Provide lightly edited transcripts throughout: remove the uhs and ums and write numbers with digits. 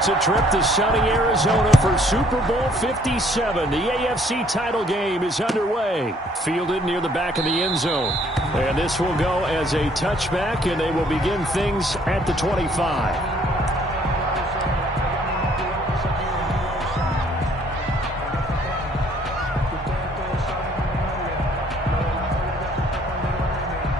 It's a trip to sunny Arizona for Super Bowl 57. The AFC title game is underway. Fielded near the back of the end zone. And this will go as a touchback, and they will begin things at the 25.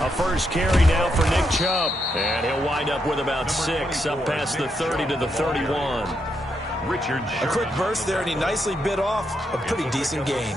A first carry now for Nick Chubb. And he'll wind up with about 6 up past the 30 to the 31. A quick burst there, and he nicely bit off a pretty decent gain.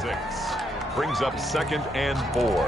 Brings up 2nd and 4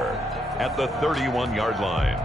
at the 31-yard line.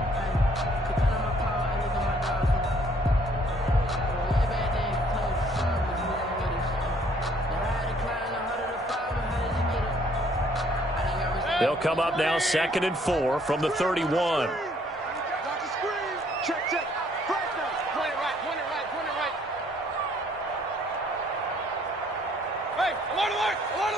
They'll come up now 2nd and 4 from the 31.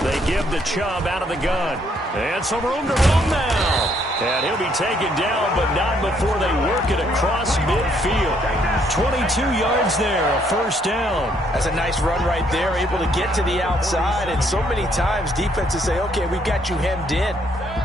They give the Chubb out of the gun. And some room to run now. And he'll be taken down, but not before they work it across midfield. 22 yards there, a first down. That's a nice run right there, able to get to the outside. And so many times defenses say, okay, we've got you hemmed in.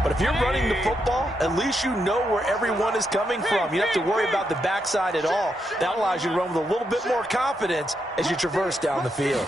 But if you're running the football, at least you know where everyone is coming from. You don't have to worry about the backside at all. That allows you to run with a little bit more confidence as you traverse down the field.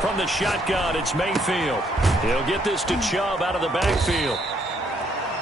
From the shotgun, it's Mayfield. He'll get this to Chubb out of the backfield.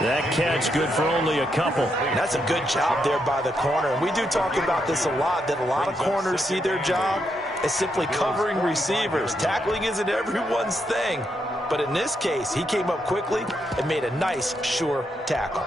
That catch good for only a couple. That's a good job there by the corner. And we do talk about this a lot, that a lot of corners see their job as simply covering receivers. Tackling isn't everyone's thing. But in this case, he came up quickly and made a nice, sure tackle.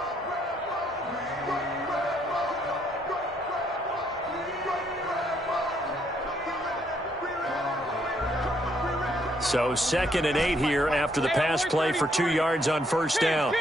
So 2nd and 8 here after the pass play for 2 yards on first down.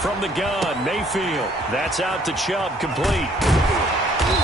From the gun, Mayfield. That's out to Chubb, complete.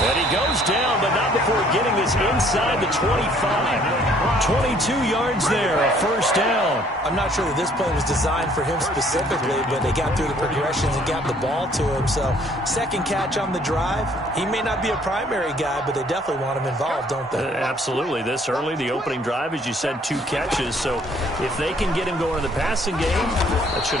And he goes down, but not before getting this inside the 25. 22 yards there, a first down. I'm not sure that this play was designed for him specifically, but they got through the progressions and got the ball to him. So, second catch on the drive. He may not be a primary guy, but they definitely want him involved, don't they? Absolutely. This early, the opening drive, as you said, 2 catches. So, if they can get him going in the passing game, that should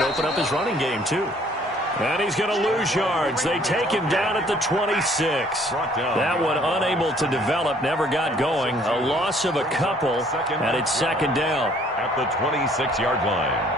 open up his running game, too. And he's going to lose yards. They take him down at the 26. That one unable to develop, never got going. A loss of a couple, and it's 2nd down. At the 26-yard line.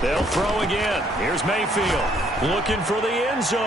They'll throw again. Here's Mayfield looking for the end zone.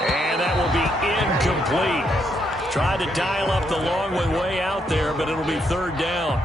And that will be incomplete. Tried to dial up the long way out there, but it'll be 3rd down.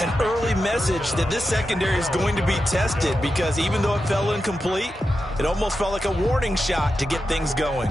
An early message that this secondary is going to be tested, because even though it fell incomplete, it almost felt like a warning shot to get things going.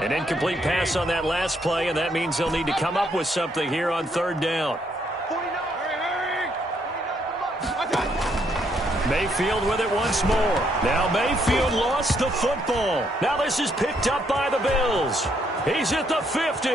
An incomplete pass on that last play, and that means they'll need to come up with something here on 3rd down. Mayfield with it once more. Now Mayfield lost the football. Now this is picked up by the Bills. He's at the 50,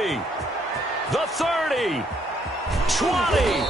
the 30, 20.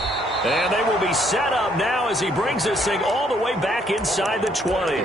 And they will be set up now as he brings this thing all the way back inside the 20.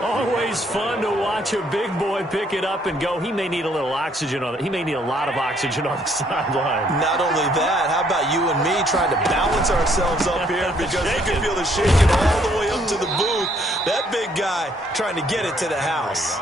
Always fun to watch a big boy pick it up and go. He may need a little oxygen on it. He may need a lot of oxygen on the sideline. Not only that, how about you and me trying to balance ourselves up here because you can feel the shaking all the way up to the booth. That big guy trying to get it to the house.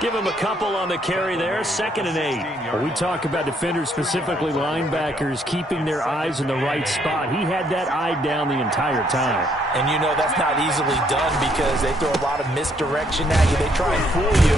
Give him a couple on the carry there. 2nd and 8. Well, we talk about defenders, specifically linebackers, keeping their eyes in the right spot. He had that eye down the entire time. And you know that's not easily done because they throw a lot of misdirection at you. They try and fool you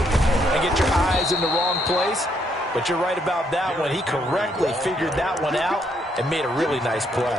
and get your eyes in the wrong place. But you're right about that one. He correctly figured that one out and made a really nice play.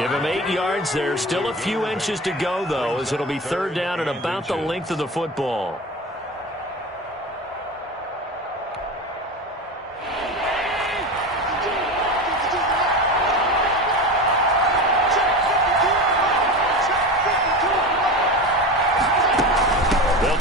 Give him 8 yards there. Still a few inches to go, though, as it'll be 3rd down and about the length of the football.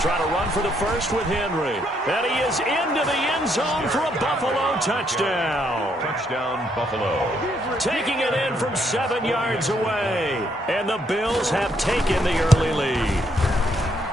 Try to run for the first with Henry. And he is into the end zone for a Buffalo touchdown. Touchdown, Buffalo. Taking it in from 7 yards away. And the Bills have taken the early lead.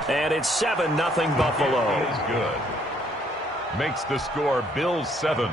And it's 7-0 Buffalo. He is good. Makes the score Bills 7,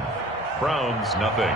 Browns nothing.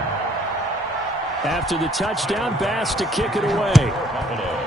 After the touchdown, Bass to kick it away. Buffalo.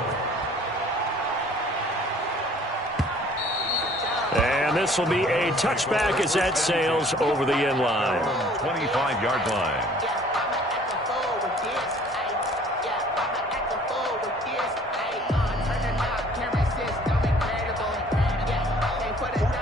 And this will be a touchback as that sails over the end line. 25-yard line.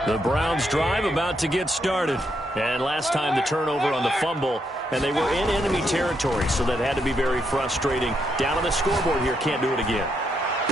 The Browns drive about to get started. And last time the turnover on the fumble, and they were in enemy territory, so that had to be very frustrating. Down on the scoreboard here, can't do it again.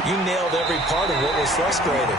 You nailed every part of what was frustrating.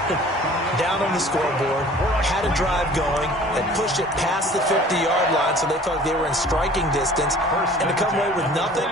Down on the scoreboard, had a drive going, and pushed it past the 50-yard line so they thought they were in striking distance. And to come away with nothing,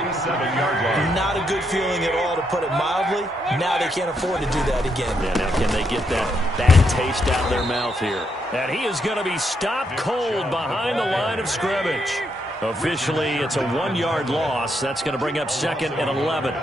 not a good feeling at all, to put it mildly. Now they can't afford to do that again. Yeah, now can they get that bad taste out of their mouth here? And he is going to be stopped cold behind the line of scrimmage. Officially, it's a 1-yard loss. That's going to bring up 2nd and 11.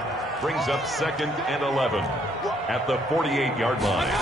Brings up 2nd and 11 at the 48-yard line.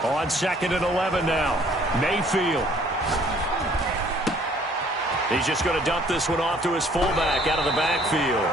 On 2nd and 11 now. Mayfield. He's just going to dump this one off to his fullback out of the backfield.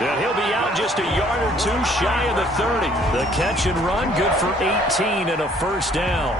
And he'll be out just a yard or two shy of the 30. The catch and run, good for 18 and a first down.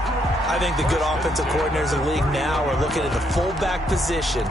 I think the good offensive coordinators in the league now are looking at the fullback position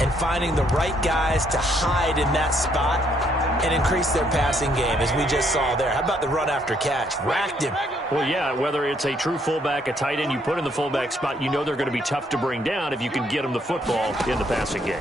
and finding the right guys to hide in that spot and increase their passing game, as we just saw there. How about the run after catch? Racked him. Well, yeah, whether it's a true fullback, a tight end you put in the fullback spot, you know they're going to be tough to bring down if you can get them the football in the passing game.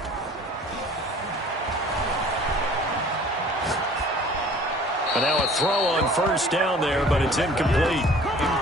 And now a throw on first down there, but it's incomplete.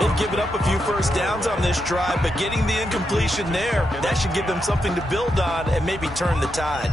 They've given up a few first downs on this drive, but getting the incompletion there, that should give them something to build on and maybe turn the tide.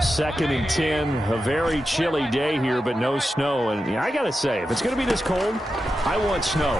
Second and 10, a very chilly day here, but no snow. And I got to say, if it's going to be this cold, I want snow.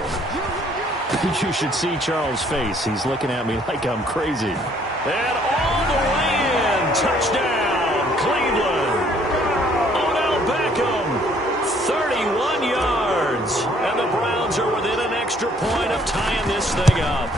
You should see Charles' face. He's looking at me like I'm crazy. And all the way in, touchdown, Cleveland. Odell Beckham, 31 yards. And the Browns are within an extra point of tying this thing up.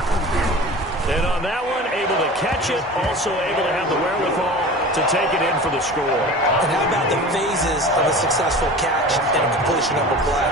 And on that one, able to catch it, also able to have the wherewithal to take it in for the score. And how about the phases of a successful catch and a completion of a play?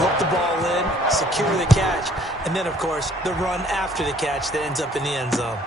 Hook the ball in, secure the catch, and then, of course, the run after the catch that ends up in the end zone.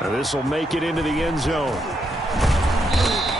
Now this will make it into the end zone.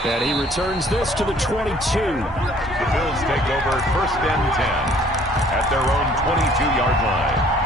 And he returns this to the 22. The Bills take over 1st and 10 at their own 22-yard line.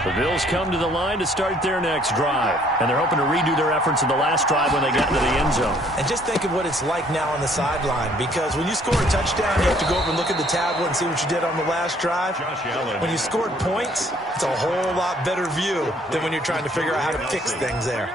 The Bills come to the line to start their next drive. And they're hoping to redo their efforts in the last drive when they got into the end zone. And just think of what it's like now on the sideline, because when you score a touchdown, you have to go over and look at the tablet and see what you did on the last drive. When you scored points, it's a whole lot better view than when you're trying to figure out how to fix things there.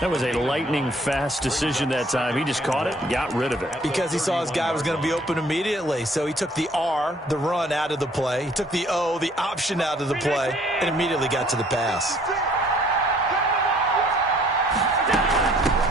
That was a lightning-fast decision that time. He just caught it and got rid of it. Because he saw his guy was going to be open immediately. So he took the R, the run, out of the play. He took the O, the option, out of the play, and immediately got to the pass.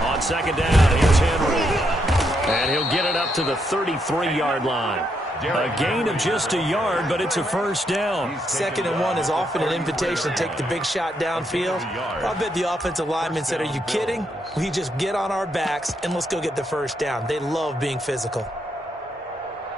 On second down, here's Henry. And he'll get it up to the 33-yard line. A gain of just a yard, but it's a first down. 2nd and 1 is often an invitation to take the big shot downfield. I bet the offensive lineman said, are you kidding? We just get on our backs and let's go get the first down. They love being physical.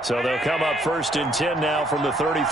So they'll come up 1st and 10 now from the 33.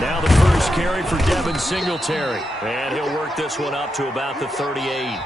Now the first carry for Devin Singletary. And he'll work this one up to about the 38.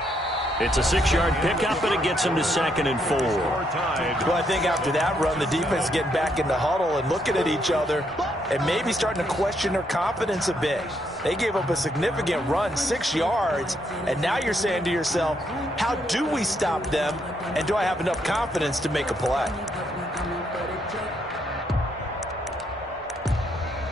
It's a 6-yard pickup, and it gets him to 2nd and 4. Well, I think after that run, the defense is getting back in the huddle and looking at each other and maybe starting to question their confidence a bit. They gave up a significant run, 6 yards, and now you're saying to yourself, how do we stop them, and do I have enough confidence to make a play?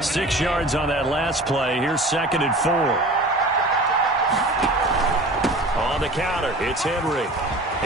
Six yards on that last play. Here's 2nd and 4. On the counter, it's Henry.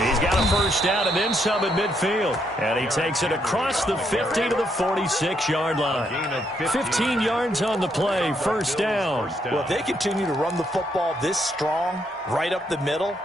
He's got a first down and then some at midfield. And he takes it across the 50 to the 46-yard line. 15 yards on the play, first down. Well, if they continue to run the football this strong, right up the middle,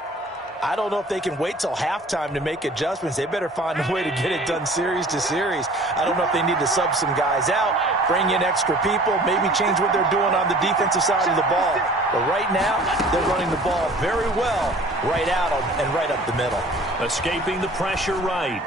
I don't know if they can wait till halftime to make adjustments. They better find a way to get it done series to series. I don't know if they need to sub some guys out, bring in extra people, maybe change what they're doing on the defensive side of the ball. But right now, they're running the ball very well right out and right up the middle. Escaping the pressure right.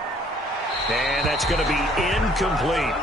And that's going to be incomplete.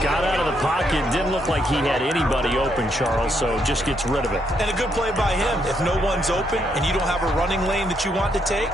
Got out of the pocket. Didn't look like he had anybody open, Charles, so just gets rid of it. And a good play by him. If no one's open and you don't have a running lane that you want to take,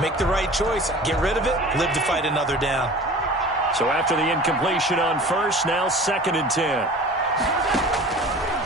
make the right choice. Get rid of it. Live to fight another down. So after the incompletion on first, now 2nd and 10.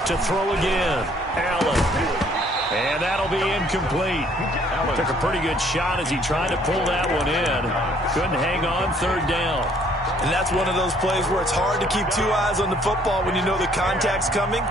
To throw again. Allen. And that'll be incomplete. Took a pretty good shot as he tried to pull that one in. Couldn't hang on, 3rd down. And that's one of those plays where it's hard to keep 2 eyes on the football when you know the contact's coming,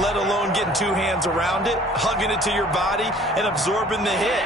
let alone getting 2 hands around it, hugging it to your body, and absorbing the hit,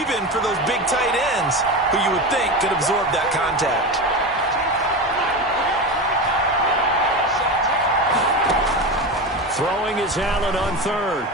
even for those big tight ends who you would think could absorb that contact. Throwing is Allen on 3rd.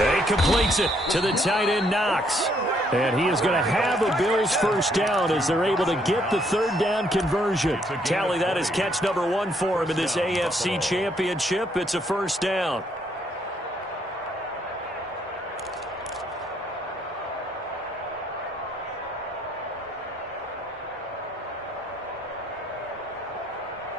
He completes it to the tight end, Knox. And he is going to have a Bills first down as they're able to get the 3rd down conversion. Tally, that is catch number 1 for him in this AFC Championship. It's a first down.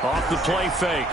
Off the play fake.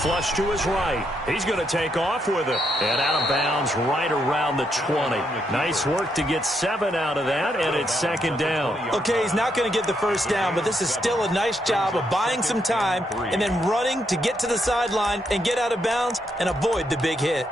Flush to his right. He's going to take off with it. And out of bounds right around the 20. Nice work to get 7 out of that, and it's 2nd down. Okay, he's not going to get the first down, but this is still a nice job of buying some time and then running to get to the sideline and get out of bounds and avoid the big hit.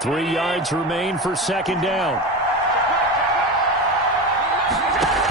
3 yards remain for 2nd down.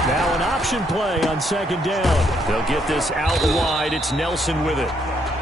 Now an option play on 2nd down. They'll get this out wide. It's Nelson with it.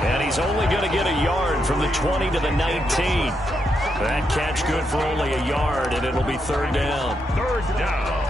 And he's only going to get a yard from the 20 to the 19. That catch good for only a yard, and it'll be 3rd down. 3rd down.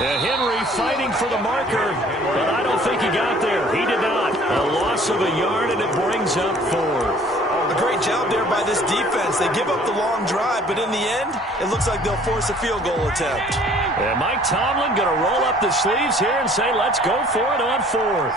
Henry fighting for the marker, but I don't think he got there. He did not. A loss of a yard, and it brings up 4th. A great job there by this defense. They give up the long drive, but in the end, it looks like they'll force a field goal attempt. And Mike Tomlin going to roll up the sleeves here and say, let's go for it on 4th.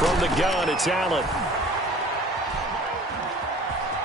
From the gun, it's Allen.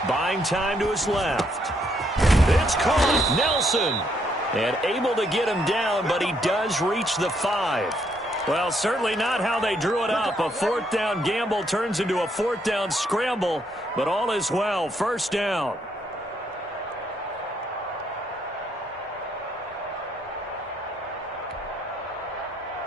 Buying time to his left. It's caught. Nelson. And able to get him down, but he does reach the 5. Well, certainly not how they drew it up. A fourth down gamble turns into a fourth down scramble, but all is well. First down.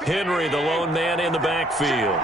Henry, the lone man in the backfield.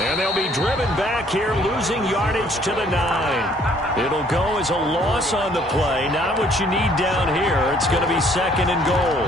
And they'll be driven back here, losing yardage to the 9. It'll go as a loss on the play. Not what you need down here. It's going to be second and goal.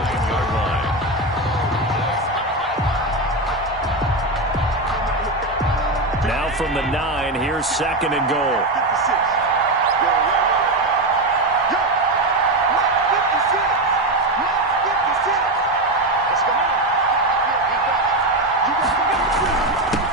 Now from the 9, here's second and goal.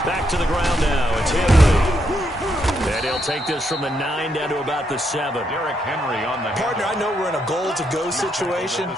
Back to the ground now. It's Henry. And he'll take this from the 9 down to about the 7. Derrick Henry on the Partner, I know we're in a goal-to-go situation,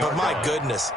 but my goodness.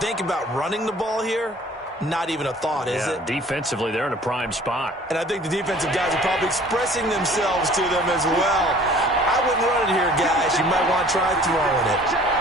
Think about running the ball here. Not even a thought, is it? Defensively, they're in a prime spot. And I think the defensive guys are probably expressing themselves to them as well. I wouldn't run it here, guys. You might want to try throwing it.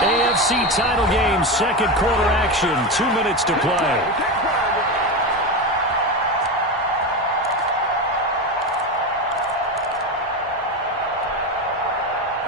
AFC title game, second quarter action, 2 minutes to play.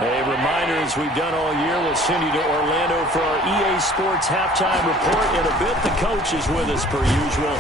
A reminder, as we've done all year, we'll send you to Orlando for our EA Sports halftime report. In a bit, the coach is with us per usual.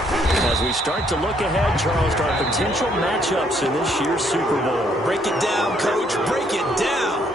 As we start to look ahead, Charles, to our potential matchups in this year's Super Bowl. Break it down, Coach. Break it down.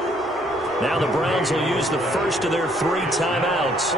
Now the Browns will use the first of their 3 timeouts.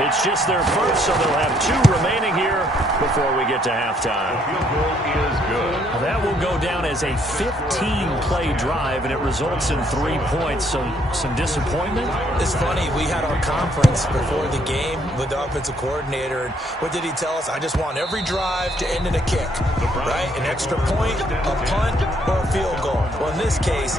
It's just their first, so they'll have 2 remaining here before we get to halftime. The field goal is good. That will go down as a 15-play drive, and it results in 3 points. So some disappointment? It's funny. We had our conference before the game with the offensive coordinator, and what did he tell us? I just want every drive to end in a kick, right? An extra point, a punt, or a field goal. Well, in this case,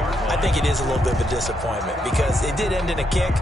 I think it is a little bit of a disappointment because it did end in a kick,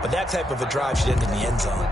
but that type of a drive should end in the end zone.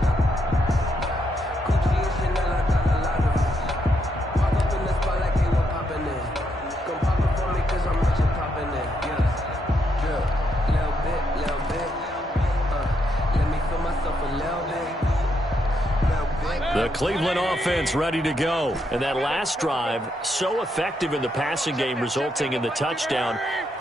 The Cleveland offense ready to go. And that last drive, so effective in the passing game, resulting in the touchdown.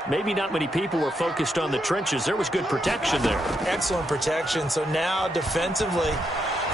Maybe not many people were focused on the trenches. There was good protection there. Excellent protection. So now defensively,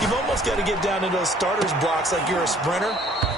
you've almost got to get down to those starters blocks like you're a sprinter.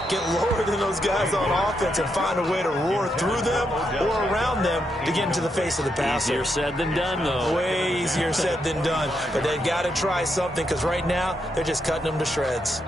Get lower than those guys on offense and find a way to roar through them or around them to get into the face of the passer. Easier said than done, though. Way easier said than done. But they've got to try something because right now they're just cutting them to shreds.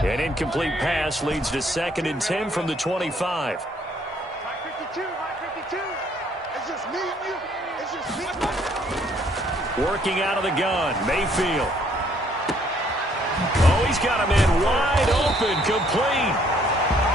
An incomplete pass leads to 2nd and 10 from the 25. Working out of the gun, Mayfield. Oh, he's got him in wide open, complete.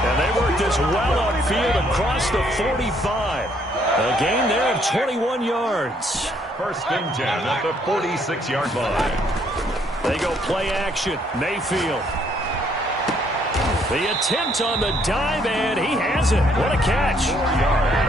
And they work this well upfield across the 45. A gain there of 21 yards. 1st and 10 at the 46-yard line. They go play action, Mayfield. The attempt on the dive, and he has it. What a catch.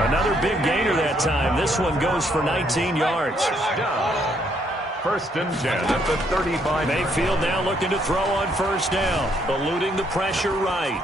Another big gainer that time. This one goes for 19 yards. 1st and 10 at the 35. Mayfield now looking to throw on 1st down. Eluding the pressure right.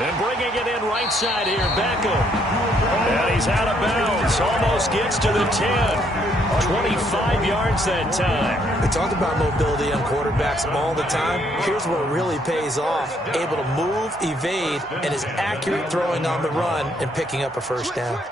And bringing it in right side here, Beckham. And he's out of bounds. Almost gets to the 10. 25 yards that time. We talk about mobility on quarterbacks all the time. Here's what really pays off. Able to move, evade, and is accurate throwing on the run and picking up a 1st down.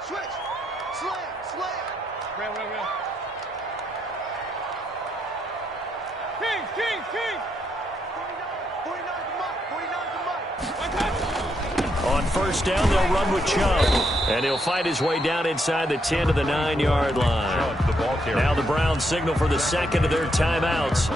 On 1st down, they'll run with Chubb. And he'll fight his way down inside the 10 to the 9-yard line. Now the Browns signal for the 2nd of their timeouts.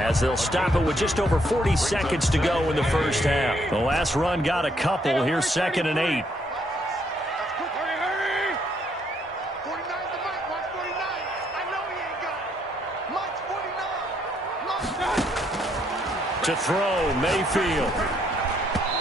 as they'll stop it with just over 40 seconds to go in the first half. The last run got a couple. Here's 2nd and 8. To throw, Mayfield.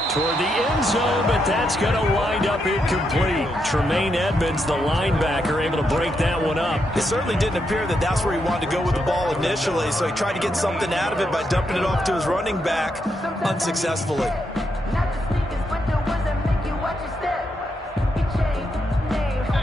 Toward the end zone, but that's going to wind up incomplete. Tremaine Edmonds, the linebacker, able to break that one up. It certainly didn't appear that that's where he wanted to go with the ball initially, so he tried to get something out of it by dumping it off to his running back unsuccessfully.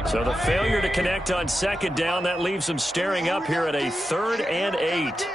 So the failure to connect on 2nd down, that leaves him staring up here at a 3rd and 8.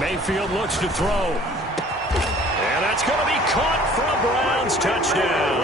Mayfield looks to throw. And that's going to be caught for a Browns touchdown.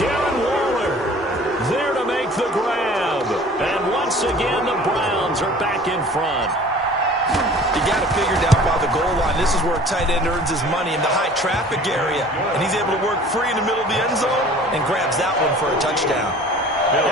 Darren Waller there to make the grab. And once again, the Browns are back in front. You got to figure down by the goal line. This is where a tight end earns his money, in the high traffic area. And he's able to work free in the middle of the end zone and grabs that one for a touchdown.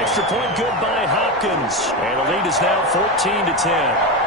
Extra point good by Hopkins. And the lead is now 14-10.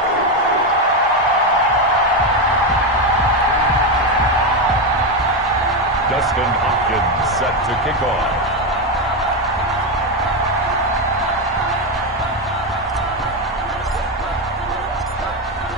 Dustin Hopkins set to kick off.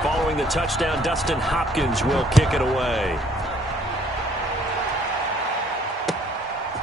Following the touchdown, Dustin Hopkins will kick it away.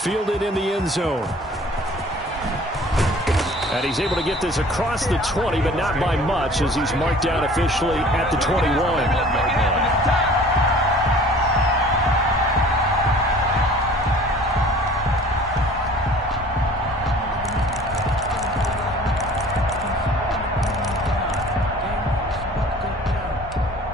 Fielded in the end zone. And he's able to get this across the 20, but not by much, as he's marked down officially at the 21.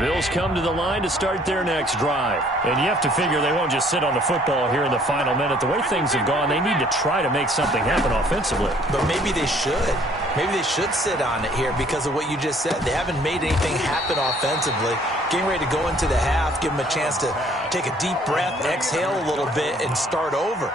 Bills come to the line to start their next drive. And you have to figure they won't just sit on the football here in the final minute. The way things have gone, they need to try to make something happen offensively. But maybe they should. Maybe they should sit on it here because of what you just said. They haven't made anything happen offensively. Getting ready to go into the half, give them a chance to take a deep breath, exhale a little bit, and start over.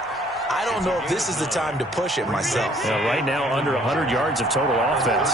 I don't know if this is the time to push it myself. Yeah, right now, under 100 yards of total offense.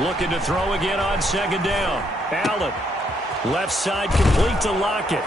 Looking to throw again on 2nd down. Allen, left side complete to Lockett.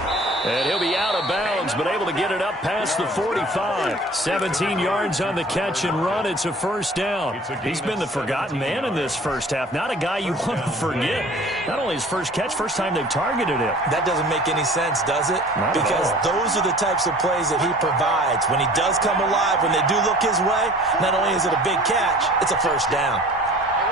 And he'll be out of bounds, but able to get it up past the 45. 17 yards on the catch and run. It's a first down. He's been the forgotten man in this first half. Not a guy you want to forget. Not only his first catch, first time they've targeted him. That doesn't make any sense, does it? Not because those are the types of plays that he provides. When he does come alive, when they do look his way, not only is it a big catch, it's a first down.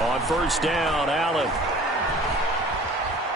On first down, Allen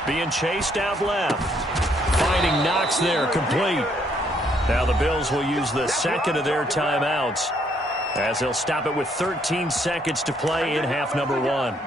being chased out left. Finding Knox there, complete. Now the Bills will use the second of their timeouts as they'll stop it with 13 seconds to play in half number 1.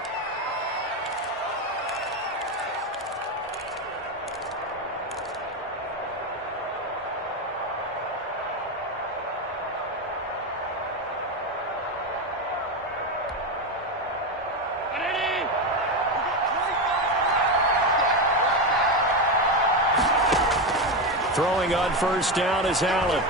Throwing on first down is Allen.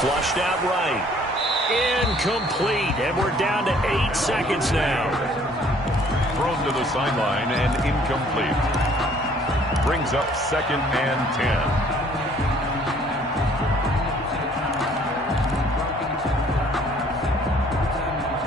Flushed out right. Incomplete. And we're down to 8 seconds now. Thrown to the sideline and incomplete. Brings up 2nd and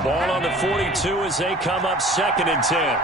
10. Ball on the 42 as they come up 2nd and 10.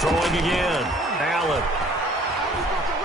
Throwing again. Allen.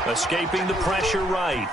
Escaping the pressure right.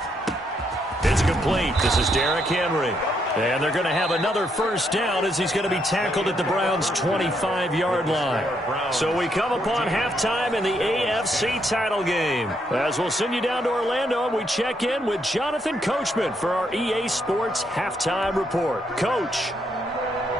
It's complete. This is Derrick Henry. And they're going to have another first down as he's going to be tackled at the Browns' 25-yard line. So we come upon halftime in the AFC title game. As we'll send you down to Orlando, and we check in with Jonathan Coachman for our EA Sports Halftime Report. Coach.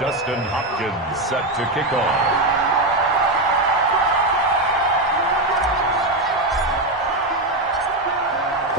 Dustin Hopkins set to kick off.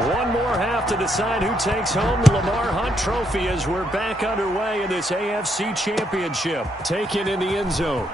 One more half to decide who takes home the Lamar Hunt Trophy as we're back underway in this AFC Championship. Taken in the end zone.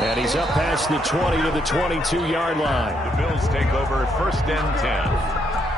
And he's up past the 20 to the 22-yard line. The Bills take over 1st and 10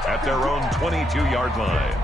at their own 22-yard line.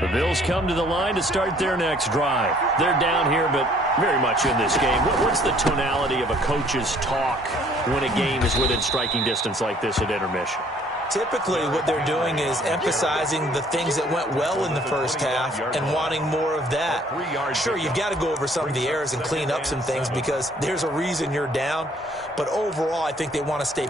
The Bills come to the line to start their next drive. They're down here, but very much in this game. What's the tonality of a coach's talk when a game is within striking distance like this at intermission? Typically, what they're doing is emphasizing the things that went well in the first half and wanting more of that. Sure, you've got to go over some of the errors and clean up some things because there's a reason you're down. But overall, I think they want to stay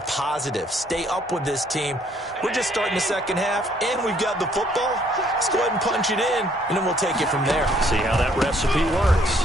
positive, stay up with this team. We're just starting the second half, and we've got the football. Let's go ahead and punch it in, and then we'll take it from there. See how that recipe works.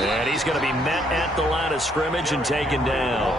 And he's going to be met at the line of scrimmage and taken down.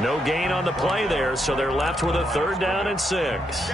No gain on the play there, so they're left with a 3rd down and 6.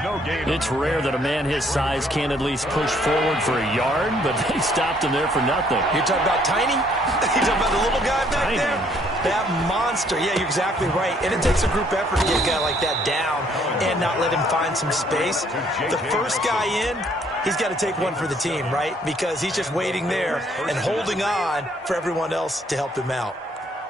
It's rare that a man his size can't at least push forward for a yard, but they stopped him there for nothing. You're talking about Tiny? You're talking about the little guy back there? That monster. Yeah, you're exactly right. And it takes a group effort to get a guy like that down and not let him find some space. The first guy in, he's got to take one for the team, right? Because he's just waiting there and holding on for everyone else to help him out.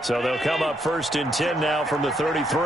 So they'll come up 1st and 10 now from the 33.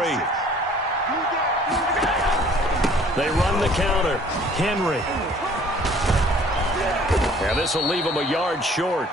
They run the counter. Henry. And this will leave him a yard short.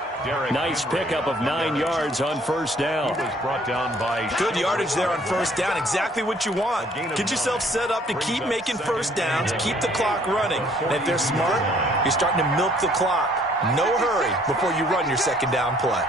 Nice pickup of 9 yards on 1st down. He was brought down by good yardage there on 1st down. Exactly what you want. Get yourself set up to keep making first downs, keep the clock running. And if they're smart, you're starting to milk the clock. No hurry before you run your 2nd down play.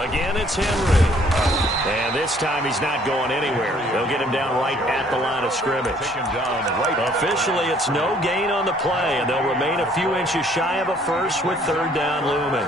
Again, it's Henry. And this time he's not going anywhere. They'll get him down right at the line of scrimmage. Officially, it's no gain on the play, and they'll remain a few inches shy of a first with 3rd down looming.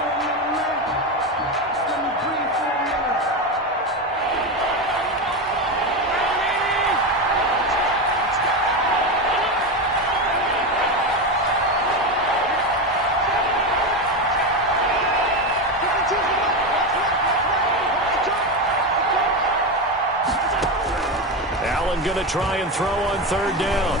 Going to try and throw on 3rd down.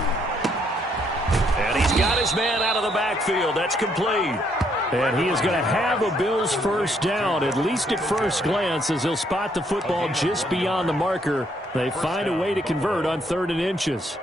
And he's got his man out of the backfield. That's complete. And he is going to have a Bills 1st down, at least at first glance, as he'll spot the football just beyond the marker. They find a way to convert on 3rd and inches.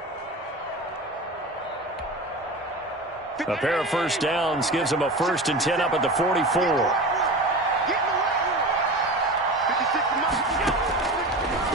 A pair of 1st downs gives him a 1st and 10 up at the 44.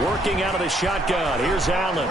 Working out of the shotgun. Here's Allen.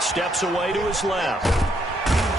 Steps away to his left.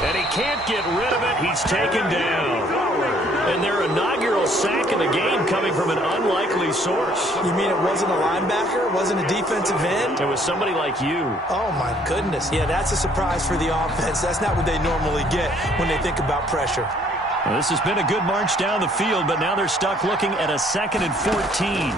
And he can't get rid of it. He's taken down. And their inaugural sack in the game coming from an unlikely source. You mean it wasn't a linebacker? It wasn't a defensive end? It was somebody like you. Oh, my goodness. Yeah, that's a surprise for the offense. That's not what they normally get when they think about pressure. Well, this has been a good march down the field, but now they're stuck looking at a 2nd and 14.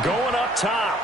Going up top.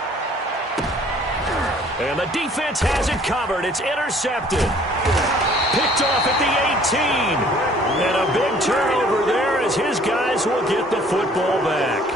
And the defense has it covered. It's intercepted. Picked off at the 18. And a big turnover there as his guys will get the football back.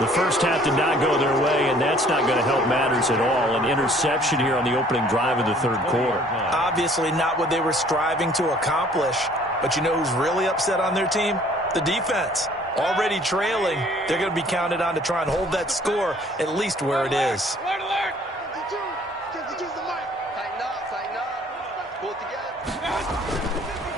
The first half did not go their way, and that's not going to help matters at all. An interception here on the opening drive of the 3rd quarter. Obviously not what they were striving to accomplish. But you know who's really upset on their team? The defense. Already trailing, they're going to be counted on to try and hold that score at least where it is.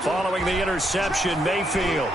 Following the interception, Mayfield.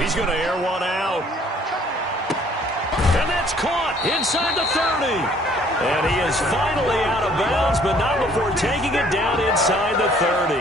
He's going to air one out. And that It's caught inside the 30. And he is finally out of bounds, but not before taking it down inside the 30.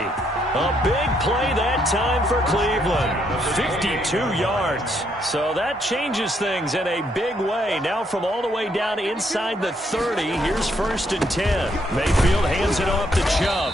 A big play that time for Cleveland. 52 yards. So that changes things in a big way. Now from all the way down inside the 30, here's 1st and 10. Mayfield hands it off to Chubb.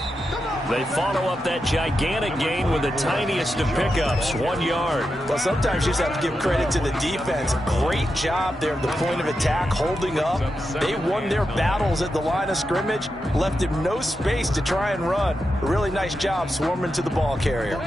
They follow up that gigantic gain with the tiniest of pickups, 1 yard. Well, sometimes you just have to give credit to the defense. Great job there at the point of attack, holding up. They won their battles at the line of scrimmage, left him no space to try and run. A really nice job swarming to the ball carrier.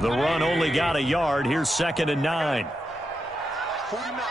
The run only got a yard. Here's 2nd and 9. 49, guys.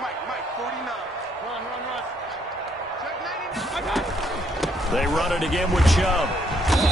Mike, 49. Run. They run it again with Chubb.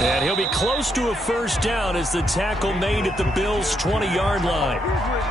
And he'll be close to a 1st down as the tackle made at the Bills' 20-yard line.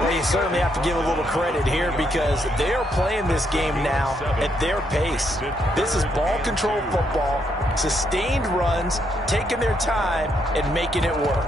Well, you certainly have to give a little credit here because they are playing this game now at their pace. This is ball control football, sustained runs, taking their time, and making it work.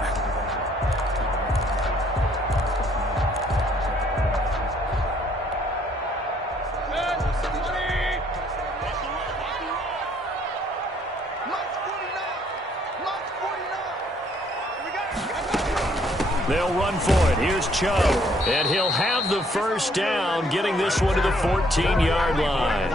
They'll run for it. Here's Chubb. And he'll have the 1st down, getting this one to the 14-yard line.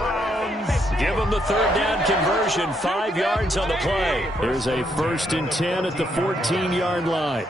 Give him the 3rd down conversion, 5 yards on the play. There's a 1st and 10 at the 14-yard line.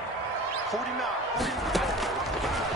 49.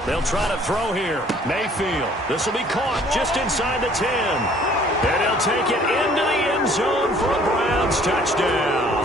They'll try to throw here. Mayfield. This will be caught just inside the 10. And he'll take it into the end zone for a Browns touchdown.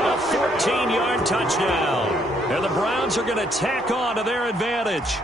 A 14-yard touchdown. And the Browns are going to tack on to their advantage.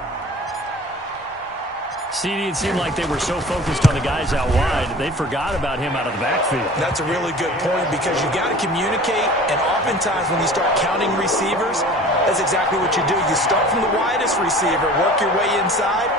CD, it seemed like they were so focused on the guys out wide, they forgot about him out of the backfield. That's a really good point because you got to communicate, and oftentimes when you start counting receivers, that's exactly what you do. You start from the widest receiver, work your way inside.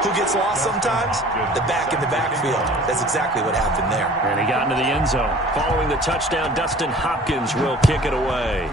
Who gets lost sometimes? The back in the backfield. That's exactly what happened there. And he got into the end zone. Following the touchdown, Dustin Hopkins will kick it away.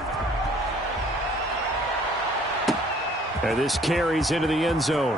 And this carries into the end zone.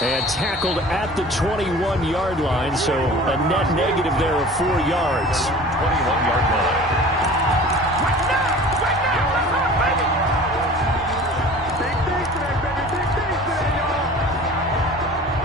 And tackled at the 21-yard line, so a net negative there of 4 yards. 21-yard line.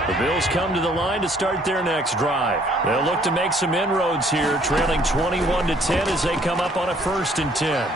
The Bills come to the line to start their next drive. They'll look to make some inroads here, trailing 21-10 as they come up on a 1st and 10.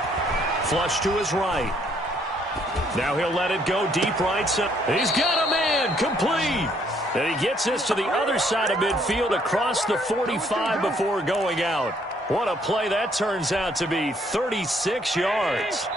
Flush to his right. Now he'll let it go deep right side. He's got a man, complete. And he gets this to the other side of midfield across the 45 before going out. What a play that turns out to be, 36 yards.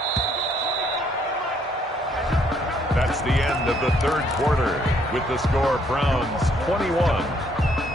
That's the end of the 3rd quarter with the score Browns 21,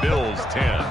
Bills 10.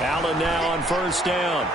Allen now on 1st down.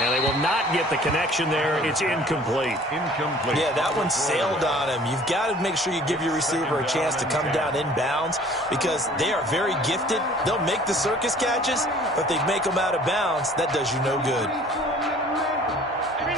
And they will not get the connection there. It's incomplete. Incomplete. Yeah, that one sailed on him. You've got to make sure you give your receiver a chance to come down inbounds because they are very gifted. They'll make the circus catches, but they make them out of bounds. That does you no good.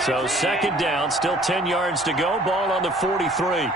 So 2nd down, still 10 yards to go. Ball on the 43.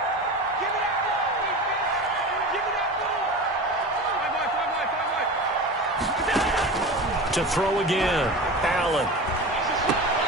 To throw again, Allen.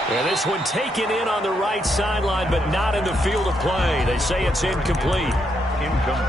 And this one taken in on the right sideline, but not in the field of play. They say it's incomplete.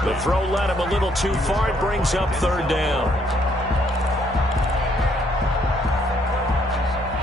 The throw led him a little too far. It brings up 3rd down.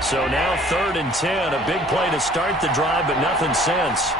So now 3rd and 10. A big play to start the drive, but nothing since.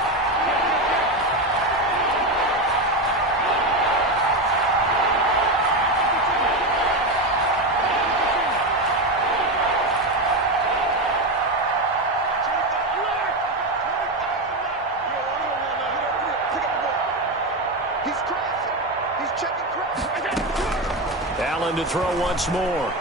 Allen to throw once more.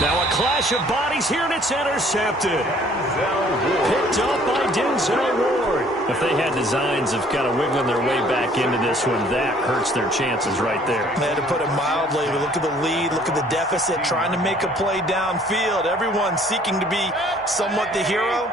Now a clash of bodies here, and it's intercepted. Picked up by Denzel Ward. If they had designs of kind of wiggling their way back into this one, that hurts their chances right there. Man, to put it mildly, look at the lead, look at the deficit, trying to make a play downfield. Everyone seeking to be somewhat the hero.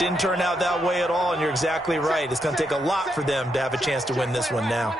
Didn't turn out that way at all, and you're exactly right. It's going to take a lot for them to have a chance to win this one now.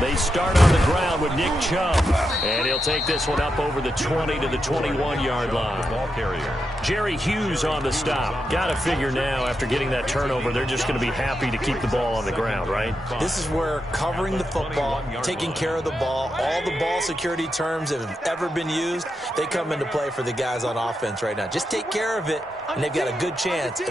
They start on the ground with Nick Chubb, and he'll take this one up over the 20 to the 21-yard line. Ball carrier. Jerry Hughes on the stop. Got to figure now, after getting that turnover, they're just going to be happy to keep the ball on the ground, right? This is where covering the football, taking care of the ball, all the ball security terms that have ever been used, they come into play for the guys on offense right now. Just take care of it, and they've got a good chance of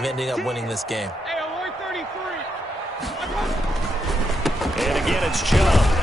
ending up winning this game. And again, it's Chubb.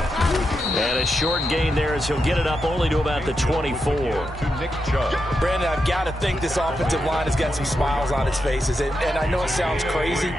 And a short gain there as he'll get it up only to about the 24. To Nick Chubb. Brandon, I've got to think this offensive line has got some smiles on its faces. And I know it sounds crazy,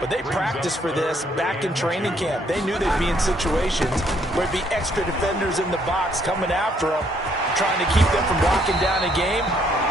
but they practiced for this back in training camp. They knew they'd be in situations where there'd be extra defenders in the box coming after them, trying to keep them from locking down a game.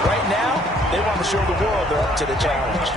Right now, they want to show the world they're up to the challenge.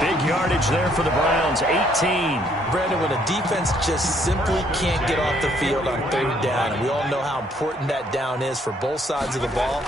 Big yardage there for the Browns, 18. Brandon, when a defense just simply can't get off the field on third down, and we all know how important that down is for both sides of the ball,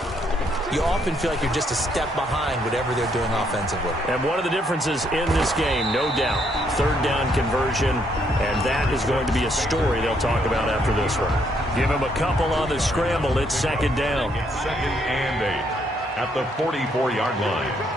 you often feel like you're just a step behind whatever they're doing offensively. And one of the differences in this game, no doubt, third down conversion, and that is going to be a story they'll talk about after this one. Give him a couple on the scramble. It's second down. It's 2nd and 8 at the 44-yard line.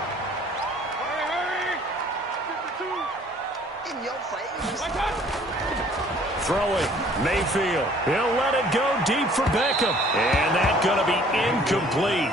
Throwing, Mayfield. He'll let it go deep for Beckham. And that's going to be incomplete.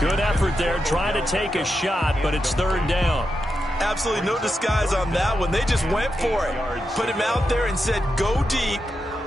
Good effort there, trying to take a shot, but it's third down. Absolutely no disguise on that one. They just went for it. Put him out there and said, go deep.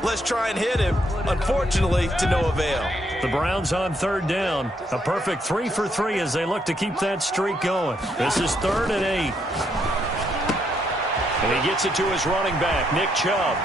Let's try and hit him. Unfortunately, to no avail. The Browns on third down. A perfect 3 for 3 as they look to keep that streak going. This is 3rd and 8. And he gets it to his running back, Nick Chubb.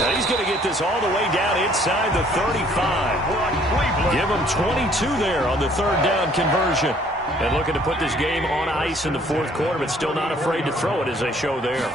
Now he's going to get this all the way down inside the 35. Give him 22 there on the third down conversion. And looking to put this game on ice in the fourth quarter, but still not afraid to throw it as they show there.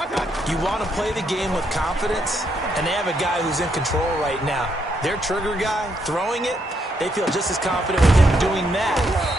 You want to play the game with confidence, and they have a guy who's in control right now. Their trigger guy throwing it, they feel just as confident with him doing that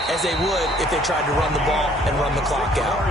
as they would if they tried to run the ball and run the clock out.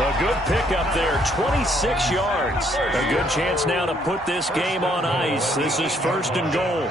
A good pickup there, 26 yards. A good chance now to put this game on ice. This is 1st and goal.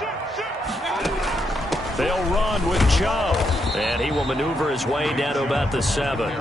They'll run with Chubb, and he will maneuver his way down to about the 7.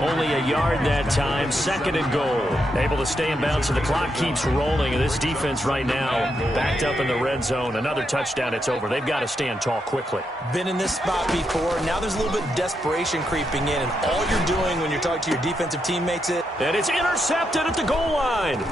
Only a yard that time, 2nd and goal. Able to stay in bounds, so the clock keeps rolling, and this defense right now backed up in the red zone. Another touchdown, it's over. They've got to stand tall quickly. Been in this spot before. Now there's a little bit of desperation creeping in, and all you're doing when you're talking to your defensive teammates is... And it's intercepted at the goal line.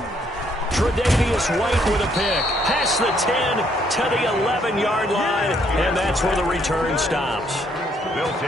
Tre'Davious White with a pick. Past the 10 to the 11-yard line, and that's where the return stops.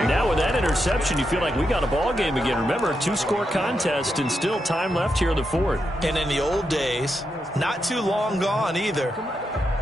Now with that interception, you feel like we got a ball game again. Remember, a 2-score contest and still time left here in the 4th. And in the old days, not too long gone either,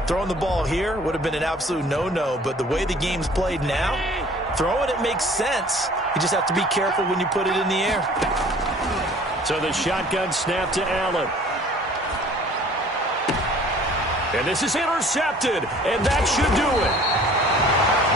throwing the ball here would have been an absolute no-no, but the way the game's played now, throwing it makes sense. You just have to be careful when you put it in the air. So the shotgun snap to Allen. And this is intercepted, and that should do it.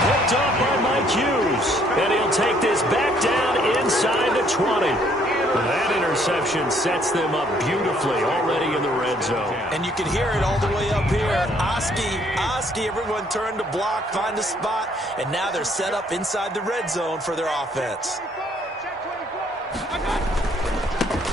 Picked off by Mike Hughes, and he'll take this back down inside the 20. That interception sets them up beautifully already in the red zone. And you can hear it all the way up here. Oski, everyone turned to block, find a spot, and now they're set up inside the red zone for their offense.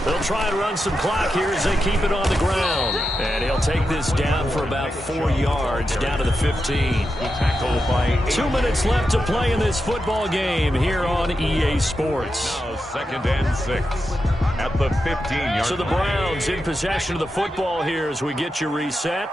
They'll try and run some clock here as they keep it on the ground. And he'll take this down for about 4 yards, down to the 15. Tackled by 2 minutes left to play in this football game here on EA Sports. 2nd and 6 at the 15-yard. So the Browns in possession of the football here as we get you reset.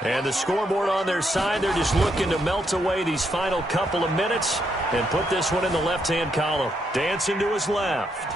And the scoreboard on their side, they're just looking to melt away these final couple of minutes and put this one in the left-hand column. Dancing to his left.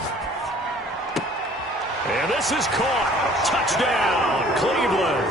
And this is caught. Touchdown, Cleveland.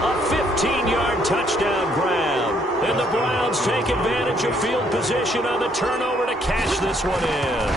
A 15-yard touchdown grab. And the Browns take advantage of field position on the turnover to cash this one in.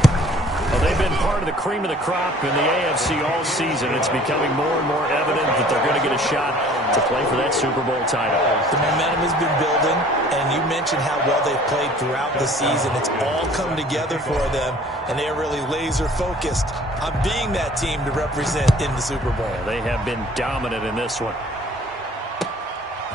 Well, they've been part of the cream of the crop in the AFC all season. It's becoming more and more evident that they're going to get a shot to play for that Super Bowl title. The momentum has been building, and you mentioned how well they've played throughout the season. It's all come together for them, and they are really laser-focused on being that team to represent in the Super Bowl. Yeah, they have been dominant in this one.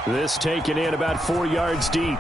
This taken in about 4 yards deep.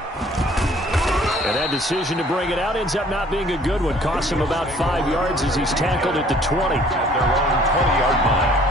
And that decision to bring it out ends up not being a good one. Costs him about 5 yards as he's tackled at the 20. At their own 20-yard line.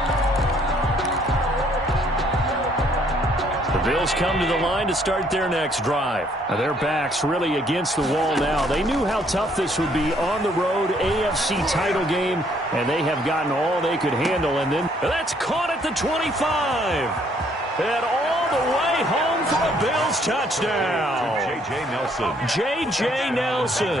The Bills come to the line to start their next drive. Now their backs really against the wall now. They knew how tough this would be on the road, AFC title game, and they have gotten all they could handle. And then that's caught at the 25. And all the way home for a Bills touchdown. J.J. Nelson. J.J. Nelson.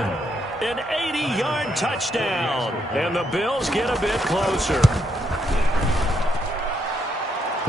An 80-yard touchdown. And the Bills get a bit closer.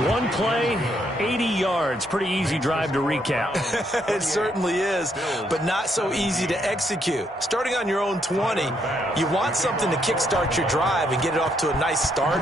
One play, 80 yards. Pretty easy drive to recap. It certainly is, but not so easy to execute. Starting on your own 20, you want something to kickstart your drive and get it off to a nice start.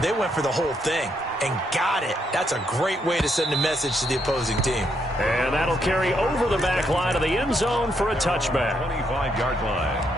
They went for the whole thing and got it. That's a great way to send a message to the opposing team. And that'll carry over the back line of the end zone for a touchback. 25-yard line.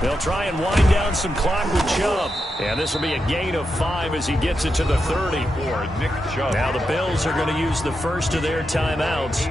They'll try and wind down some clock with Chubb. And this will be a gain of 5 as he gets it to the 30. For Nick Chubb. Now the Bills are going to use the first of their timeouts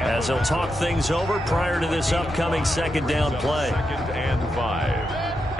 as they'll talk things over prior to this upcoming second down play. 2nd and 5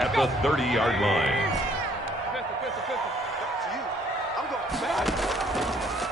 at the 30-yard line.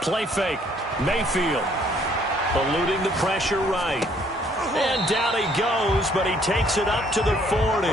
Play fake. Mayfield eluding the pressure right. And down he goes, but he takes it up to the 40.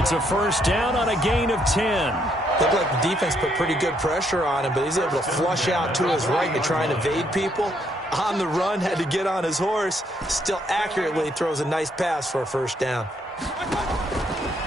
It's a first down on a gain of 10. Looked like the defense put pretty good pressure on him, but he's able to flush out to his right to try and evade people. On the run, had to get on his horse. Still accurately throws a nice pass for a first down.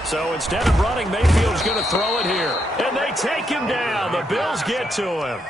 So instead of running, Mayfield's going to throw it here. And they take him down. The Bills get to him.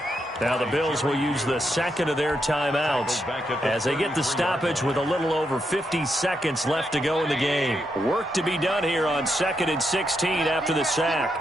Now the Bills will use the second of their timeouts as they get the stoppage with a little over 50 seconds left to go in the game. Work to be done here on 2nd and 16 after the sack.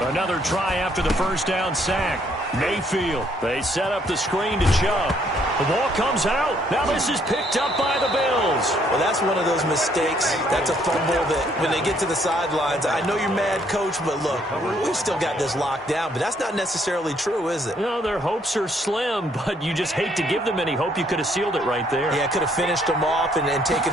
Another try after the first down sack. Mayfield. They set up the screen to Chubb. The ball comes out. Now this is picked up by the Bills. Well, that's one of those mistakes. That's a fumble that when they get to the sidelines, I know you're mad, Coach, but look, we've still got this locked down. But that's not necessarily true, is it? No, their hopes are slim, but you just hate to give them any hope. You could have sealed it right there. Yeah, could have finished them off and taken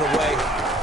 away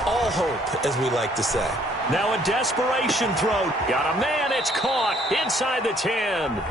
all hope, as we like to say. Now a desperation throw. Got a man. It's caught inside the 10.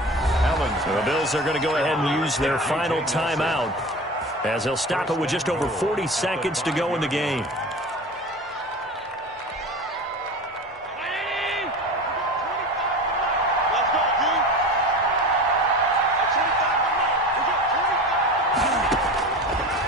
So the Bills are going to go ahead and use their final timeout as they'll stop it with just over 40 seconds to go in the game.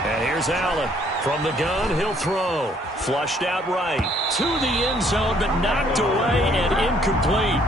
And here's Allen. From the gun, he'll throw. Flushed out right. To the end zone, but knocked away and incomplete.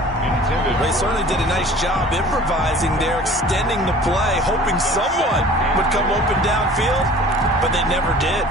They certainly did a nice job improvising there, extending the play, hoping someone would come open downfield, but they never did.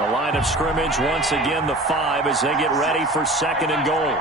The line of scrimmage, once again, the 5 as they get ready for 2nd and goal.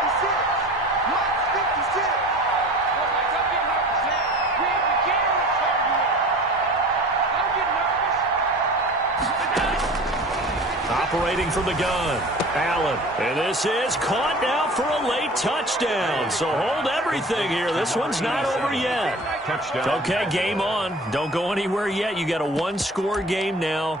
Operating from the gun, Allen. And this is caught now for a late touchdown. So hold everything here. This one's not over yet. Touchdown. Okay, game on. Don't go anywhere yet. You got a one-score game now.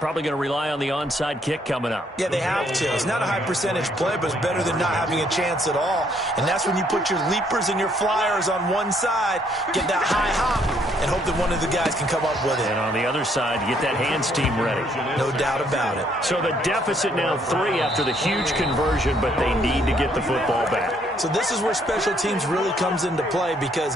Probably going to rely on the onside kick coming up. Yeah, they have to. It's not a high percentage play, but it's better than not having a chance at all. And that's when you put your leapers and your flyers on one side, get that high hop, and hope that one of the guys can come up with it. And on the other side, you get that hands team ready. No doubt about it. So the deficit now 3 after the huge conversion, but they need to get the football back. So this is where special teams really comes into play because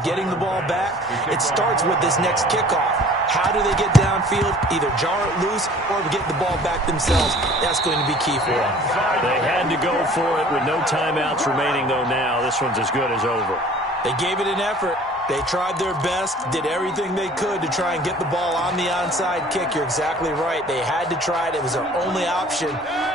getting the ball back, it starts with this next kickoff. How do they get downfield? Either jar it loose or get the ball back themselves. That's going to be key for them. They had to go for it with no timeouts remaining, though, now. This one's as good as over. They gave it an effort. They tried their best, did everything they could to try and get the ball on the onside kick. You're exactly right. They had to try it. It was their only option.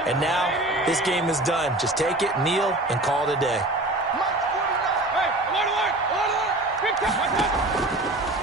And now this game is done. Just take it, kneel, and call it a day.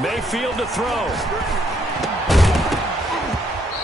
Mayfield to throw.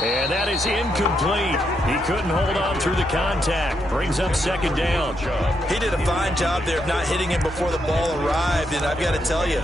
And that is incomplete. He couldn't hold on through the contact. Brings up second down. He did a fine job there of not hitting him before the ball arrived. And I've got to tell you,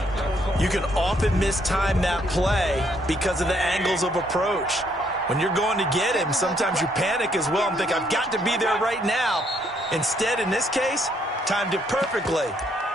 you can often mistime that play because of the angles of approach. When you're going to get him, sometimes you panic as well and think, I've got to be there right now. Instead, in this case, timed it perfectly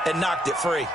and knocked it free.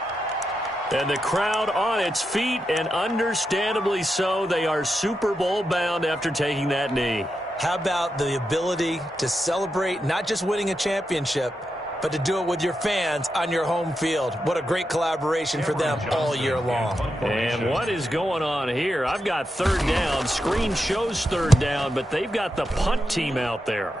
And the crowd on its feet, and understandably so. They are Super Bowl bound after taking that knee. How about the ability to celebrate not just winning a championship, but to do it with your fans on your home field? What a great collaboration for them all year long. And what is going on here? I've got third down. Screen shows third down, but they've got the punt team out there.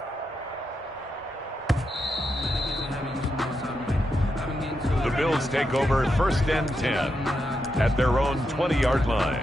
The Bills take over 1st and 10 at their own 20-yard line.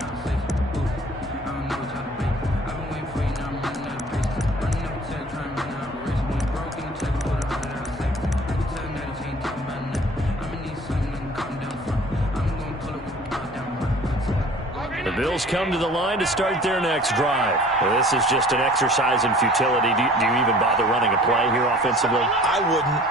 The Bills come to the line to start their next drive. Well, this is just an exercise in futility. Do you even bother running a play here offensively? I wouldn't,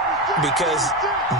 because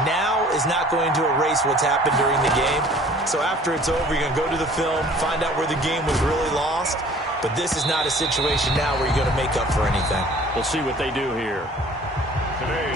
now is not going to erase what's happened during the game. So after it's over, you're going to go to the film, find out where the game was really lost. But this is not a situation now where you're going to make up for anything. We'll see what they do here.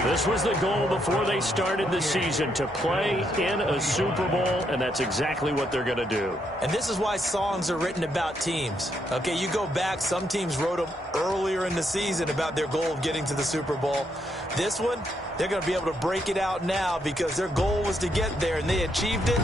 This was the goal before they started the season, to play in a Super Bowl, and that's exactly what they're going to do. And this is why songs are written about teams. Okay, you go back, some teams wrote them earlier in the season about their goal of getting to the Super Bowl. This one, they're going to be able to break it out now because their goal was to get there, and they achieved it.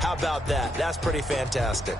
How about that? That's pretty fantastic.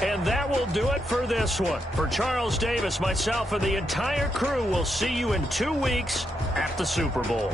And that will do it for this one. For Charles Davis, myself, and the entire crew, we'll see you in 2 weeks at the Super Bowl.